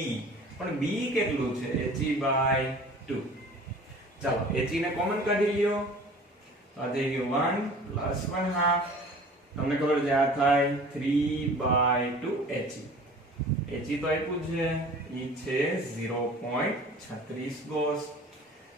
પણ b કેટલું છે? he/2. ચાલો he ને કોમન કાઢી લ્યો. આ થઈ ગયું 1 + 1/2. તમને ખબર છે આ થાય 3/2 he. he તો આપ્યું છે, ઈ છે 0.36 ગોસ.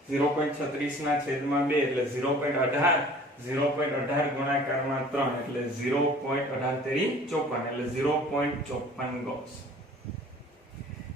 0.36 ના છેદમાં 2 એટલે 0.18. 0.18 ગુણાકારમાં 3 એટલે 0.18 તેરી 54 એટલે 0.54 ગોસ.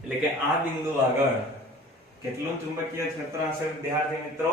એટલે કે આ બિંદુ આગળ કેટલું ચુંબકીય ક્ષેત્ર હશે વિદ્યાર્થી મિત્રો?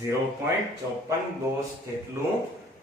0.54 ગોસ જેટલું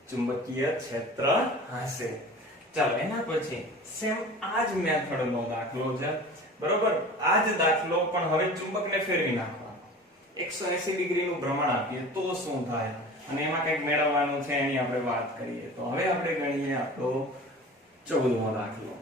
ચુંબકીય ક્ષેત્ર હશે. ચાલો એના પછી સેમ આ જ મેથડનો દાખલો છે, બરોબર? આ જ દાખલો પણ હવે ચુંબકને ફેરવી નાખવાનો. 180 ડિગ્રીનું ભ્રમણ આપીએ તો શું થાય અને એમાં કંઈક મેળવવાનું છે એની આપણે વાત કરીએ. તો હવે આપણે ગણીએ આપણો 14મો દાખલો.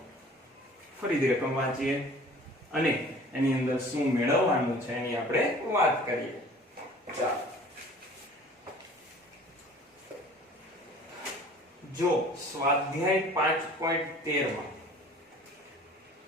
ફરીથી રકમ વાંચીએ અને એની અંદર શું મેળવવાનું છે એની આપણે વાત કરીએ. ચાલો જો સ્વાધ્યાય 5.13 માં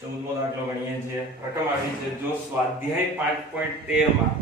14મો દાખલો ગણીએ છીએ. રકમ આવી છે જો સ્વાધ્યાય 5.13 માં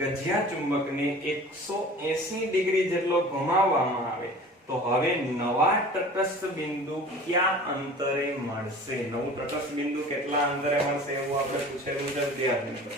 ગજિયા ચુંબકને 180 ડિગ્રી જેટલો ઘુમાવવામાં આવે તો હવે નવા તટસ્થ બિંદુ કયા અંતરે મળશે? નવું તટસ્થ બિંદુ કેટલા અંતરે મળશે એવું આપણે પૂછેલું છે વિદ્યાર્થી મિત્રો.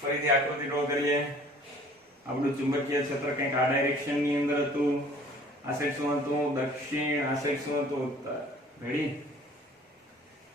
ફરીથી આકૃતિ ડ્રો કરીએ. આપણું ચુંબકીય ક્ષેત્ર કંઈક આ ડાયરેક્શન ની અંદર હતું. આ સાઈડ શું હતું? દક્ષિણ. આ સાઈડ શું હતું? ઉત્તર. રેડી?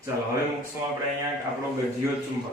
ચાલો હવે મૂકશું આપણે અહીંયા આપણો ગજિયો ચુંબક.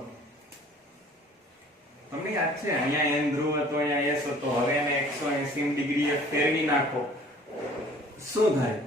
તમને યાદ છે અહીંયા n ધ્રુવ હતો, અહીંયા s હતો. હવે એને 180 ડિગ્રીએ ફેરવી નાખો. શું થાય?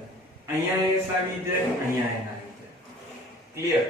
અહીંયા s આવી જાય, અહીંયા n આવી જાય. ક્લિયર?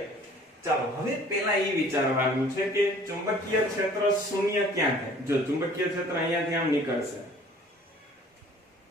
ચાલો હવે પહેલા એ વિચારવાનું છે કે ચુંબકીય ક્ષેત્ર શૂન્ય ક્યાં થાય? જો ચુંબકીય ક્ષેત્ર અહીંયાથી આમ નીકળશે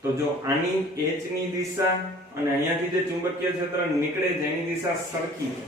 તો જો આની h ની દિશા અને અહીંયાથી જે ચુંબકીય ક્ષેત્ર નીકળે જેની દિશા સરખી છે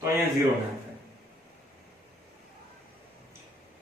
તો અહીંયા 0 ના થાય.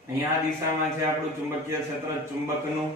અહીંયા આ દિશામાં છે આપણું ચુંબકીય ક્ષેત્ર ચુંબકનું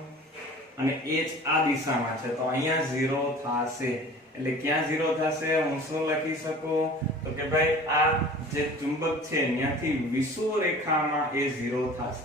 અને h આ દિશામાં છે તો અહીંયા 0 થશે. એટલે ક્યાં 0 થશે? હું શું લખી શકું? તો કે ભાઈ આ જે ચુંબક છે ત્યાંથી વિષુવ રેખામાં એ 0 થશે.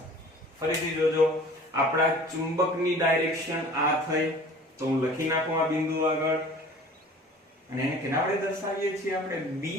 ફરીથી જોજો આપણા ચુંબકની ડાયરેક્શન આ થઈ તો હું લખી નાખું આ બિંદુ આગળ અને એને કેના વડે દર્શાવીએ છીએ આપણે? BE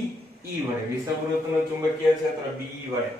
વડે. વિષુવવૃત્તનું ચુંબકીય ક્ષેત્ર BE વડે.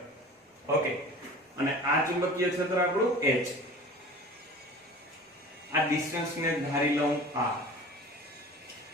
ઓકે. અને આ ચુંબકીય ક્ષેત્ર આપણું H. આ ડિસ્ટન્સ ને ધારી લઉં R.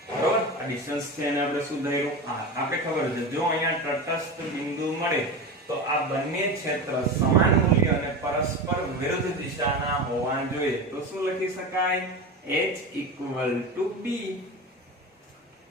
બરોબર? આ ડિસ્ટન્સ છે એને આપણે શું ધાર્યું? R. આપણે ખબર છે જો અહીંયા તટસ્થ બિંદુ મળે તો આ બંને ક્ષેત્ર સમાન મૂલ્ય અને પરસ્પર વિરુદ્ધ દિશાના હોવા જોઈએ. તો શું લખી શકાય? H = B.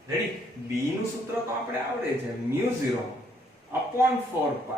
રેડી? B નું સૂત્ર તો આપણે આવડે છે μ0/4π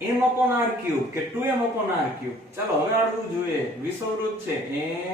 m/r³ કે 2m/r³. ચાલો હવે આડવું જોઈએ. વિષુવવૃત્ત છે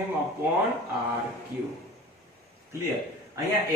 m/r³. ક્લિયર? અહીંયા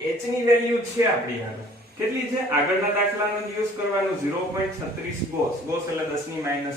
h ની વેલ્યુ છે આપણી આગળ. કેટલી છે? આગળના દાખલાનો યુઝ કરવાનો 0.36 ગોસ. ગોસ એટલે 10⁻⁴.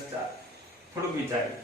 થોડુંક વિચારીએ.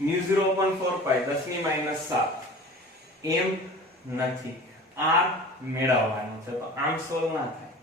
μ0/4π 10⁻⁷. m નથી. r મેળવવાનું છે તો આમ સોલ્વ ના થાય.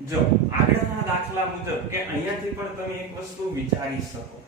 જો આગળના દાખલા મુજબ કે અહીંયાથી પણ તમે એક વસ્તુ વિચારી શકો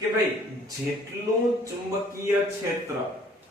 કે ભાઈ જેટલું ચુંબકીય ક્ષેત્ર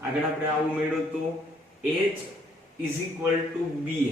આગળ આપણે આવું મેળવ્યું હતું H is equal to ba.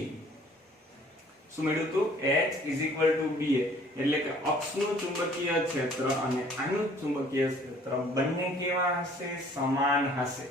શું મળ્યું હતું? H is equal to ba. એટલે કે અક્ષનું ચુંબકીય ક્ષેત્ર અને આનું ચુંબકીય ક્ષેત્ર બંને કેવા હશે? સમાન હશે.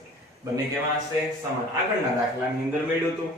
બંને કેવા હશે? સમાન. આગળના દાખલાની અંદર મળ્યું હતું.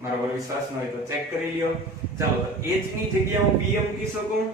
મારા પર વિશ્વાસ ન હોય તો ચેક કરી લ્યો. ચાલો તો H ની જગ્યાએ હું ba મૂકી શકું?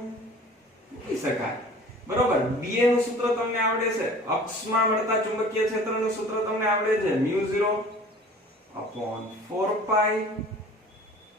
મૂકી શકાય. બરોબર. ba નું સૂત્ર તમને આવડે છે. અક્ષમાં મળતા ચુંબકીય ક્ષેત્રનું સૂત્ર તમને આવડે છે. μ0/4π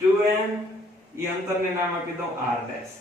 2n. ઈ અંતરને નામ આપી દઉં r ડેશ.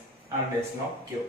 r ડેશ નો ક્યુબ.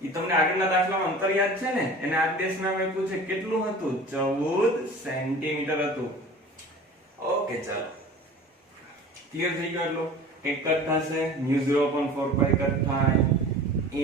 ઈ તમને આગળના દાખલામાં અંતર યાદ છે ને? એને r ડેશ નામ આપ્યું છે. કેટલું હતું? 14 સેન્ટીમીટર હતું. ઓકે ચાલો. ક્લિયર થઈ ગયો? એટલું એક કટ થશે, μ0/4π કટ થાય,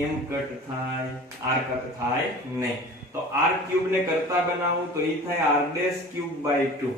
m કટ થાય, r કટ થાય નહીં. તો r ક્યુબ ને કરતા બનાવું તો ઈ થાય r dash cube by 2.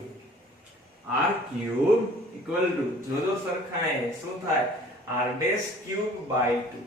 r cube equal to જો સરખાય શું થાય? r dash cube by 2.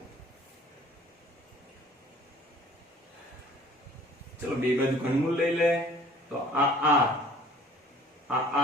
ચલો બે બાજુ ઘનમૂળ લઈ લે તો આ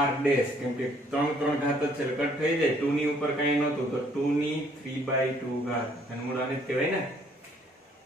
r ડેશ, કેમ કે 3 ઘાત જ છે કટ થઈ જાય. 2 ની ઉપર કઈ નહોતું તો 2 ની 3/2 ઘાત. ઘનમૂળ આને કહેવાય ને?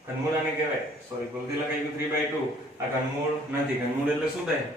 ઘનમૂળ આને કહેવાય. સોરી ભૂલથી લખાઈ ગયું 3/2. આ ઘનમૂળ નથી. ઘનમૂળ એટલે શું થાય?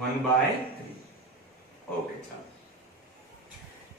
1/3. ઓકે ચાલો.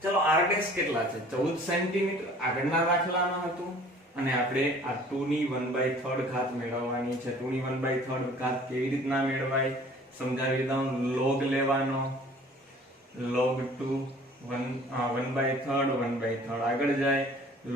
ચલો r ડેશ કેટલા છે? 14 સેન્ટીમીટર આગળના દાખલામાં હતું. અને આપણે આ 2 ની 1/3 ઘાત મેળવવાની છે. 2 ની 1/3 ઘાત કેવી રીતના મેળવાય સમજાવી દઉં. log લેવાનો, log 2 1/3 આગળ જાય,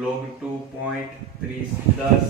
log 2.30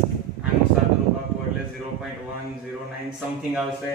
આનું સાદુરૂપ આપો એટલે 0.109 સમથિંગ આવશે.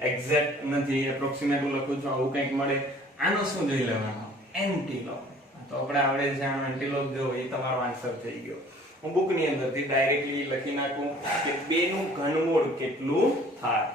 એક્ઝેક્ટ નથી, એપ્રોક્સિમેટ લખું છું, આવું કંઈક મળે. આનો શું જોઈ લેવાનો? એન્ટીલોગ. તો આપણે આવડે છે આનો એન્ટીલોગ જો એ તમારો આન્સર થઈ ગયો. હું બુક ની અંદરથી ડાયરેક્ટલી લખી નાખું કે 2 નું ઘનમૂળ કેટલું થાય.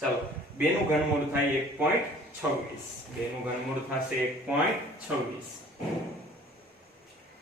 ચાલો 2 નું ઘનમૂળ થાય 1.26. 2 નું ઘનમૂળ થશે 1.26.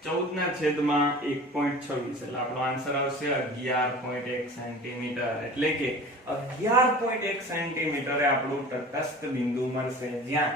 14 ના છેદમાં 1.26 એટલે આપણો આન્સર આવશે 11.1 સેન્ટીમીટર. એટલે કે 11.1 સેન્ટીમીટરે આપણું તટસ્થ બિંદુ મળશે જ્યાં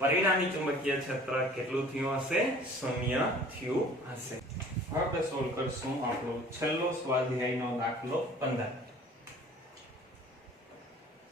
પરિણામી ચુંબકીય ક્ષેત્ર કેટલું થયું હશે? 0 થયું હશે. હવે આપણે સોલ્વ કરશું આપણો છેલ્લો સ્વાધ્યાયનો દાખલો 15.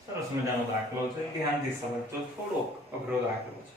સરસ મજાનો દાખલો છે, ધ્યાનથી સમજજો. થોડોક અઘરો દાખલો છે.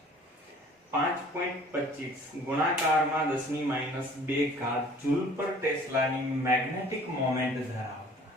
5.25 ગુણાકારમાં 10 - 2 જૂલ પર ટેસ્લાની મેગ્નેટિક મોમેન્ટ ધરાવતા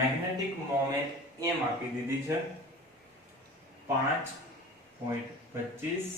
મેગ્નેટિક મોમેન્ટ એમ આપી દીધી છે. 5.25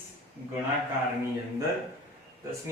ગુણાકારની અંદર 10 -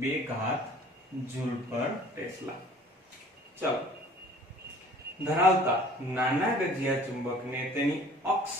2 જૂલ પર ટેસ્લા ચલો ધરાવતા નાના ગજિયા ચુંબકને તેની અક્ષ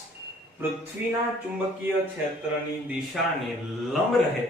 પૃથ્વીના ચુંબકીય ક્ષેત્રની દિશાને લંબ રહે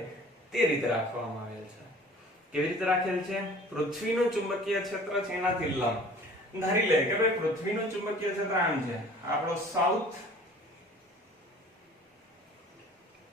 તે રીતે રાખવામાં આવેલ છે. કેવી રીતે રાખેલ છે? પૃથ્વીનું ચુંબકીય ક્ષેત્ર છે એનાથી લંબ. ધારી લે કે ભાઈ પૃથ્વીનું ચુંબકીય ક્ષેત્ર આમ છે, આપણો સાઉથ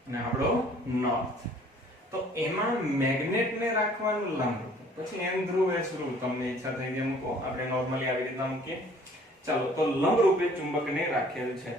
અને આપણો નોર્થ. તો એમાં મેગ્નેટને રાખવાનું લંબ. પછી એમ ધ્રુવ એસ ધ્રુવ તમને ઈચ્છા થઈ કે મૂકો, આપણે નોર્મલી આવી રીતના મૂકીએ. ચાલો તો લંબ રૂપે ચુંબકને રાખેલ છે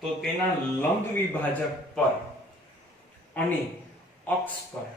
તો તેના લંબ વિભાજક પર અને અક્ષ પર,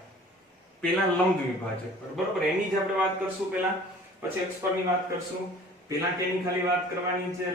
પેલા લંબ વિભાજક પર, બરોબર, એની જ આપણે વાત કરશું પેલા, પછી અક્ષ પરની વાત કરશું. પેલા કેની ખાલી વાત કરવાની છે?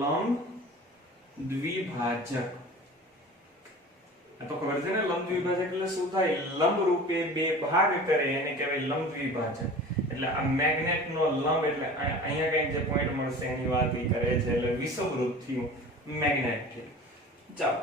લંબ દ્વિભાજક. આ તો ખબર છે ને લંબ દ્વિભાજક એટલે શું થાય? લંબ રૂપે બે ભાગ કરે એને કહેવાય લંબ દ્વિભાજક. એટલે આ મેગ્નેટ નો લંબ એટલે અહીંયા કઈ જે પોઈન્ટ મળશે એની વાત ઈ કરે છે. એટલે વિષુવવૃત્ત થયું મેગ્નેટ થયું. ચાલો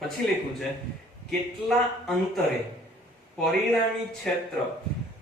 પછી લખ્યું છે કેટલા અંતરે પરિણામી ક્ષેત્ર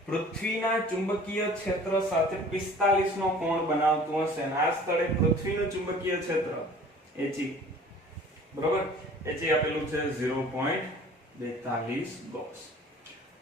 પૃથ્વીના ચુંબકીય ક્ષેત્ર સાથે 45 નો કોણ બનાવતું હશે. અને આ સ્થળે પૃથ્વીનું ચુંબકીય ક્ષેત્ર HE, બરોબર, HE આપેલું છે 0.42 ગોસ.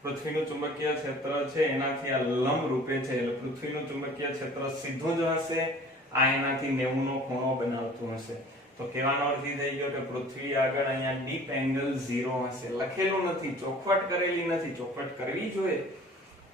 પૃથ્વીનું ચુંબકીય ક્ષેત્ર છે એનાથી આ લંબ રૂપે છે એટલે પૃથ્વીનું ચુંબકીય ક્ષેત્ર સીધું જ હશે. આ એનાથી 90 નો ખૂણો બનાવતું હશે. તો કહેવાનો અર્થ એ થઈ ગયો કે પૃથ્વી આગળ અહીંયા ડીપ એંગલ 0 હશે. લખેલું નથી, ચોખવટ કરેલી નથી. ચોખવટ કરવી જોઈએ,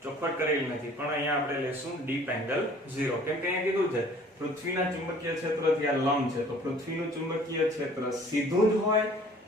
ચોખવટ કરેલી નથી, પણ અહીંયા આપણે લેશું ડીપ એંગલ 0. કેમ કે અહીંયા કીધું છે પૃથ્વીના ચુંબકીય ક્ષેત્રથી આ લંબ છે તો પૃથ્વીનું ચુંબકીય ક્ષેત્ર સીધું જ હોય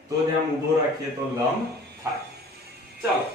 તો જ આમ ઊભો રાખીએ તો લંબ થાય. ચાલો,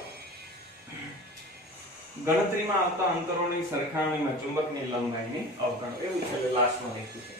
ગણતરીમાં આવતા અંતરોની સરખામણીમાં ચુંબકની લંબાઈની અવગણો, એવું છે લાસ્ટમાં લખ્યું છે.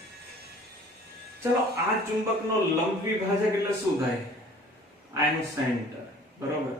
ચલો, આ ચુંબકનો લંબ વિભાજક એટલે શું થાય? આ એનું સેન્ટર, બરોબર.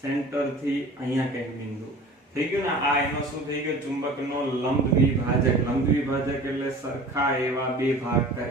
સેન્ટર થી અહીંયા કઈક બિંદુ થઈ ગયું ને, આ એનો શું થઈ ગયો? ચુંબકનો લંબ વિભાજક. લંબ વિભાજક એટલે સરખા એવા બે ભાગ કરે.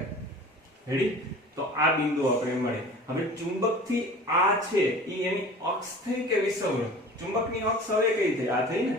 રેડી? તો આ બિંદુ આપણે મળે. હવે ચુંબક થી આ છે ઈ એની અક્ષ થઈ કે વિષુવવૃત્ત? ચુંબકની અક્ષ હવે કઈ થઈ? આ થઈ ને.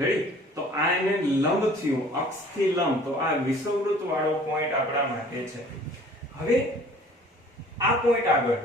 રેડી? તો આ એને લંબ થયું, અક્ષ થી લંબ. તો આ વિષુવવૃત્ત વાળો પોઈન્ટ આપણા માટે છે. હવે આ પોઈન્ટ આગળ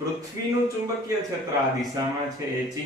પૃથ્વીનું ચુંબકીય ક્ષેત્ર આ દિશામાં છે HE,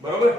બરોબર.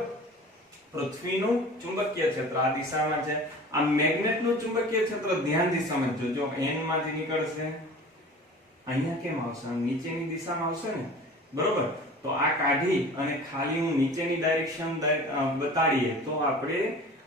પૃથ્વીનું ચુંબકીય ક્ષેત્ર આ દિશામાં છે. આ મેગ્નેટનું ચુંબકીય ક્ષેત્ર ધ્યાનથી સમજજો. જો n માંથી નીકળશે, અહીંયા કેમ આવશે? આમ નીચેની દિશામાં આવશે ને, બરોબર. તો આ કાઢી અને ખાલી હું નીચેની ડાયરેક્શન બતાડીએ તો આપણે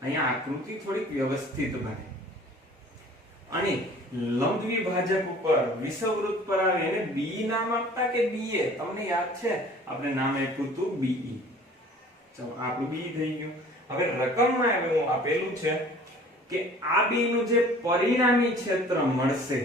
અહીંયા આકૃતિ થોડીક વ્યવસ્થિત બને. અને લંબ વિભાજક ઉપર વિષુવવૃત્ત પર આવે એને B નામ આપતા કે BA? તમને યાદ છે આપણે નામ આપ્યું હતું BE. ચલો, આપણું B થઈ ગયું. હવે રકમમાં એવું આપેલું છે કે આ B નું જે પરિણામી ક્ષેત્ર મળશે,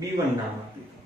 B1 નામ આપ્યું.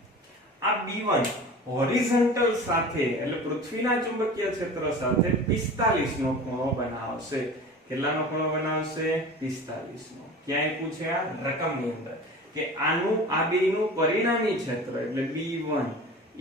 આ B1 હોરિઝોન્ટલ સાથે એટલે પૃથ્વીના ચુંબકીય ક્ષેત્ર સાથે 45 નો ખૂણો બનાવશે. કેટલાનો ખૂણો બનાવશે? 45 નો. ક્યાંય પૂછે આ રકમની અંદર કે આનું આ બેનું પરિણામી ક્ષેત્ર એટલે B1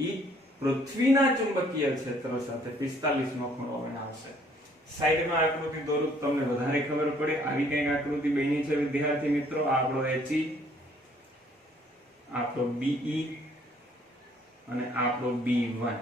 ઈ પૃથ્વીના ચુંબકીય ક્ષેત્ર સાથે 45 નો ખૂણો બનાવશે. સાઈડમાં આકૃતિ દોરું તમને વધારે ખબર પડે. આવી કઈક આકૃતિ બની છે વિદ્યાર્થી મિત્રો. આ આપણો HE, આપણો BE અને આપણો B1.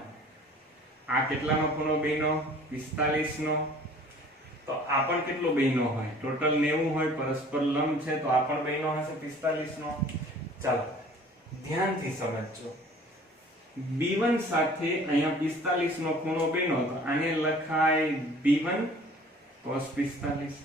આ કેટલાનો ખૂણો બન્યો? 45 નો. તો આ પણ કેટલો બન્યો હોય? ટોટલ 90 હોય. પરસ્પર લંબ છે તો આ પણ બન્યો હશે 45 નો. ચાલો ધ્યાનથી સમજજો. B1 સાથે અહીંયા 45 નો ખૂણો બન્યો તો આને લખાય B1 cos 45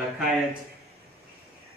લખાય જ.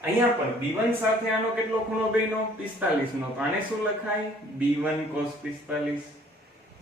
અહીંયા પણ B1 સાથે આનો કેટલો ખૂણો બન્યો? 45 નો. તો આને શું લખાય? B1 cos 45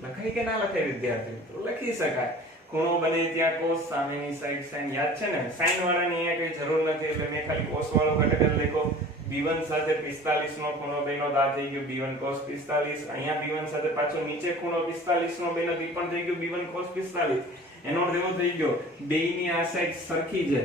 લખાય કે ના લખાય વિદ્યાર્થી મિત્રો? લખી શકાય. ખૂણો બને ત્યાં cos, સામેની સાઈડ sin. યાદ છે ને? sin વાળાની અહીંયા કઈ જરૂર નથી એટલે મેં ખાલી cos વાળો ઘટક લખ્યો. B1 સાથે 45 નો ખૂણો બન્યો તો આ થઈ ગયું B1 cos 45. અહીંયા B1 સાથે પાછો નીચે ખૂણો 45 નો બન્યો તો ઈ પણ થઈ ગયું B1 cos 45. એનો અર્થ એવો થઈ ગયો બેયની આ સાઈડ સરખી છે.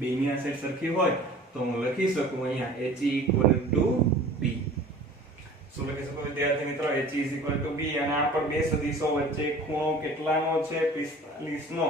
બેયની આ સાઈડ સરખી હોય તો હું લખી શકું અહીંયા HE = B. શું લખી શકો વિદ્યાર્થી મિત્રો? HE = B. અને આ પણ બે સદિશો વચ્ચે ખૂણો કેટલાનો છે? 45 નો.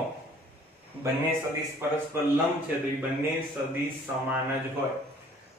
બંને સદિશ પરસ્પર લંબ છે તો એ બંને સદિશ સમાન જ હોય.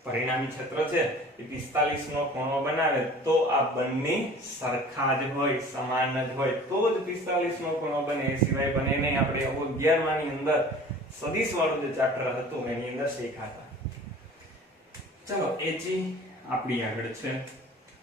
પરિણામી ક્ષેત્ર છે એ 45 નો ખૂણો બનાવે તો આ બંને સરખા જ હોય, સમાન જ હોય તો જ 45 નો ખૂણો બને. એ સિવાય બને નહીં. આપણે 11 માની અંદર સદિશ વાળું જે ચેપ્ટર હતું એની અંદર શીખ્યા હતા. ચલો, HE આપણી આગળ છે.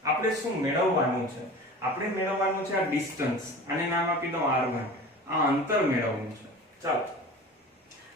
આપણે શું મેળવવાનું છે? આપણે મેળવવાનું છે આ ડિસ્ટન્સ. આને નામ આપી દો R1. આ અંતર મેળવવું છે. ચાલો,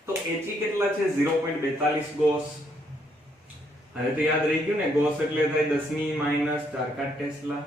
તો HE કેટલા છે? 0.42 ગોસ. હવે તો યાદ રહી ગયું ને, ગોસ એટલે થાય 10⁻⁴ ટેસ્લા.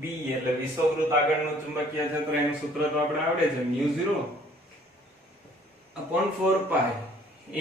B એટલે વિષુવવૃત્ત આગળનું ચુંબકીય ક્ષેત્ર. એનું સૂત્ર તો આપણે આવડે છે, μ0/4π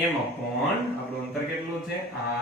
m upon આપણું અંતર કેટલું છે?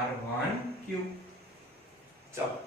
R1 cube. ચાલો,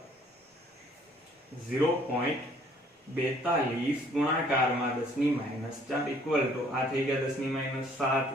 0.42 ગુણાકારમાં 10⁻⁴ ઇક્વલ ટુ આ થઈ ગયા 10⁻⁷.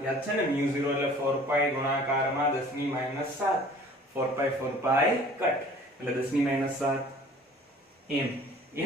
યાદ છે ને? μ0 એટલે 4π ગુણાકારમાં 10⁻⁷. 4π 4π કટ એટલે 10⁻⁷ m.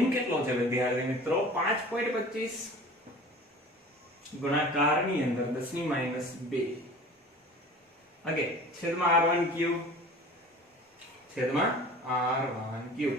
m કેટલો છે વિદ્યાર્થી મિત્રો? 5.25 ગુણાકારની અંદર 10⁻². ઓકે, છેદમાં R1 ક્યુબ. છેદમાં R1 ક્યુબ.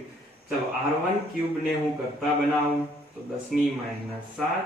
ચલો, R1 ક્યુબ ને હું કરતા બનાવું તો 10⁻⁷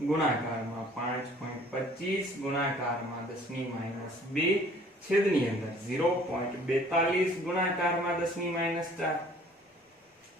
ગુણાકારમાં 5.25 ગુણાકારમાં 10⁻². છેદની અંદર 0.42 ગુણાકારમાં 10⁻⁴.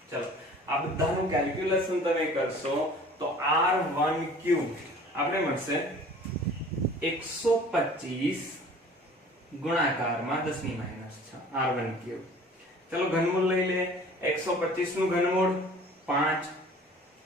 ચલો, આ બધાનું કેલ્ક્યુલેશન તમે કરશો તો R1 ક્યુબ આપણે મળશે 125 ગુણાકારમાં 10⁻⁶ R1 ક્યુબ. ચલો, ઘનમૂળ લઈ લે. 125 નું ઘનમૂળ 5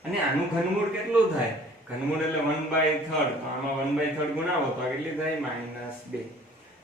અને આનું ઘનમૂળ કેટલું થાય? ઘનમૂળ એટલે 1/3, તો આમાં 1/3 ગુણાવો તો કેટલી થાય? -2.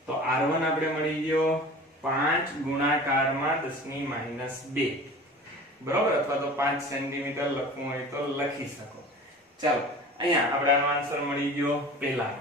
તો r1 આપણે મળી ગયો 5 ગુણાકારમાં 10 ની -2, બરાબર? અથવા તો 5 સેન્ટીમીટર લખવું હોય તો લખી શકો. ચાલો અહીંયા આપણે આનો આન્સર મળી ગયો પહેલા.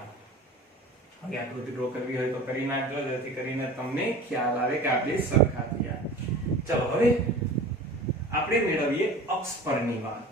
હવે આકૃતિ ડ્રો કરવી હોય તો કરી નાખજો, જેથી કરીને તમને ખ્યાલ આવે કે આપણે સરખા થયા. ચાલો હવે આપણે મેળવીએ અક્ષ પરની વાત.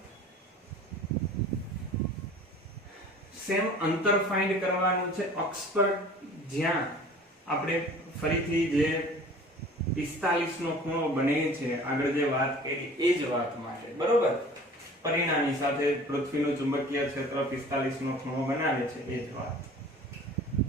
સેમ અંતર ફાઇન્ડ કરવાનું છે અક્ષ પર, જ્યાં આપણે ફરીથી જે 45 નો ખૂણો બને છે, આગળ જે વાત કરી એ જ વાત માટે, બરોબર? પરિણામી સાથે પૃથ્વીનું ચુંબકીય ક્ષેત્ર 45 નો ખૂણો બનાવે છે, એ જ વાત.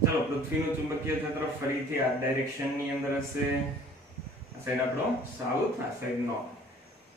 ચલો પૃથ્વીનું ચુંબકીય ક્ષેત્ર ફરીથી આ ડાયરેક્શન ની અંદર હશે. આ સાઈડ આપણો સાઉથ, આ સાઈડ નોર્થ.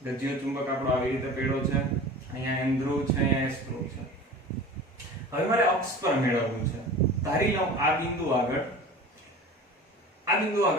ગજ્યો ચુંબક આપણો આવી રીતે પેડો છે, અહીંયા એન ધ્રુવ છે, અહીંયા એસ ધ્રુવ છે. હવે મારે અક્ષ પર મેળવવું છે. ધારી લઉં આ બિંદુ આગળ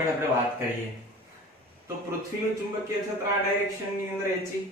આપણે વાત કરીએ તો પૃથ્વીનું ચુંબકીય ક્ષેત્ર આ ડાયરેક્શન ની અંદર એચી.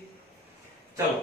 ચલો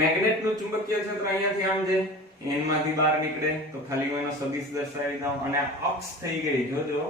મેગ્નેટ નું ચુંબકીય ક્ષેત્ર અહીંયાથી આમ છે, n માંથી બહાર નીકળે તો ખાલી હું એનો સદિશ દર્શાવી દઉં, અને આ અક્ષ થઈ ગઈ. જોજો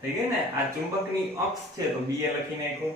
થઈ ગઈ ને, આ ચુંબકની અક્ષ છે તો b એ લખી નાખ્યું.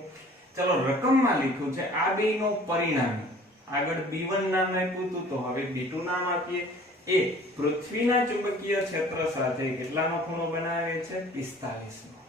ચલો રકમમાં લખ્યું છે આ બેયનો પરિણામી. આગળ b1 નામ આપ્યું હતું, તો હવે b2 નામ આપીએ. એ પૃથ્વીના ચુંબકીય ક્ષેત્ર સાથે કેટલાનો ખૂણો બનાવે છે? 45 નો.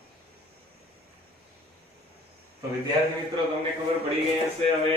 તો વિદ્યાર્થી મિત્રો તમને ખબર પડી ગઈ હશે. હવે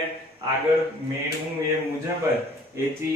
આગળ મેળવું એ મુજબ HE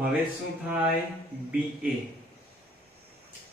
હવે શું થાય? BA.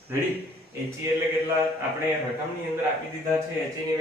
રેડી? HE એટલે કેટલા આપણે રકમની અંદર આપી દીધા છે. HE ની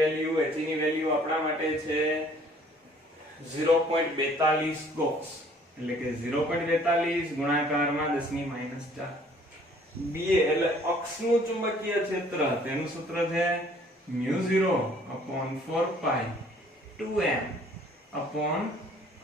વેલ્યુ આપણા માટે છે 0.42 ગોસ, એટલે કે 0.42 ગુણાકારમાં 10 ની -4. BA એટલે અક્ષનું ચુંબકીય ક્ષેત્ર, તેનું સૂત્ર છે μ0/4π 2m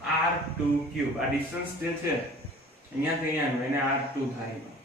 r2 cube. આ ડિસ્ટન્સ જે છે અહીંયાથી અહીંયાનું, એને r2 ધાર્યું,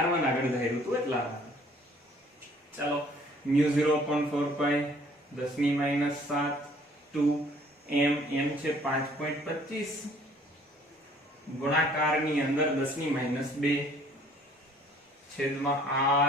r1 આગળ ધાર્યું હતું એટલા માટે. ચાલો μ0/4π 10 ની -7 2m, m છે 5.25 ગુણાકારની અંદર 10 ની -2 છેદમાં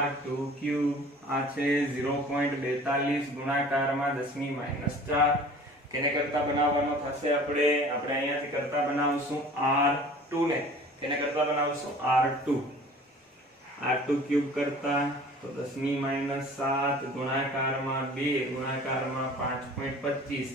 r2 ક્યુબ. આ છે 0.42 ગુણાકારમાં 10 ની -4. કેને કરતા બનાવવાનો થશે? આપણે અહીંયાથી કરતા બનાવશું r2 ને. કેને કરતા બનાવશું? r2 ક્યુબ કરતા, તો 10 ની -7 ગુણાકારમાં 2 ગુણાકારમાં 5.25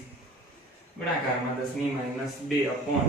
ગુણાકારમાં 10 ની -2 અપોન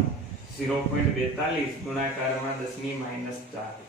0.42 ગુણાકારમાં 10 ની -4.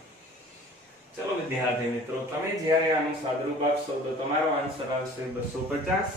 ચલો વિદ્યાર્થી મિત્રો, તમે જ્યારે આનું સાદરૂપ આપશો તો તમારો આન્સર આવશે 250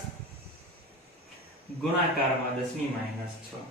ગુણાકારમાં 10 ની -6.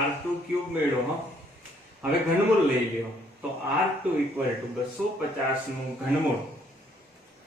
r2 ક્યુબ મેળવો. હવે ઘનમૂળ લઈ લ્યો, તો r2 250 નું ઘનમૂળ.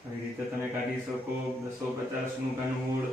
આવી રીતે તમે કાઢી શકો. 250 નું ઘનમૂળ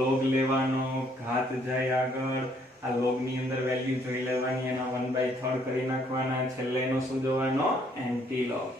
લોગ લેવાનો, ઘાત જાય આગળ, આ લોગ ની અંદર વેલ્યુ જોઈ લેવાની, એના 1/3 કરી નાખવાના, છેલ્લે એનો શું જોવાનો? Anti log.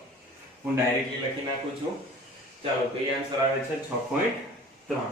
હું ડાયરેક્ટલી લખી નાખું છું. ચાલો તો એ આન્સર આવે છે 6.3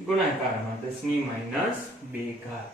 ગુણાકારમાં 10 ની -2 ઘાત.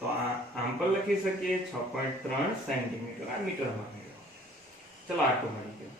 તો આમ પણ લખી શકીએ 6.3 સેન્ટીમીટર. આ મીટરમાં મેળવો. ચલો આટલું મળી ગયું.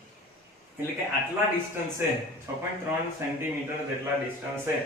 એટલે કે આટલા ડિસ્ટન્સે 6.3 સેન્ટીમીટર જેટલા ડિસ્ટન્સે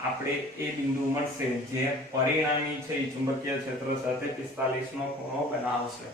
આપણે એ બિંદુ મળશે જે પરિણામી છે, એ ચુંબકીય ક્ષેત્ર સાથે 45 નો ખૂણો બનાવશે.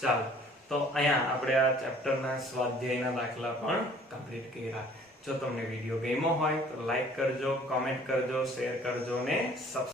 ચાલો તો અહીંયા આપણે આ ચેપ્ટરના સ્વાધ્યાયના દાખલા પણ કમ્પ્લીટ કર્યા. જો તમને વિડીયો ગમ્યો હોય તો લાઈક કરજો, કમેન્ટ કરજો, શેર કરજો ને સબસ્ક્રાઇબ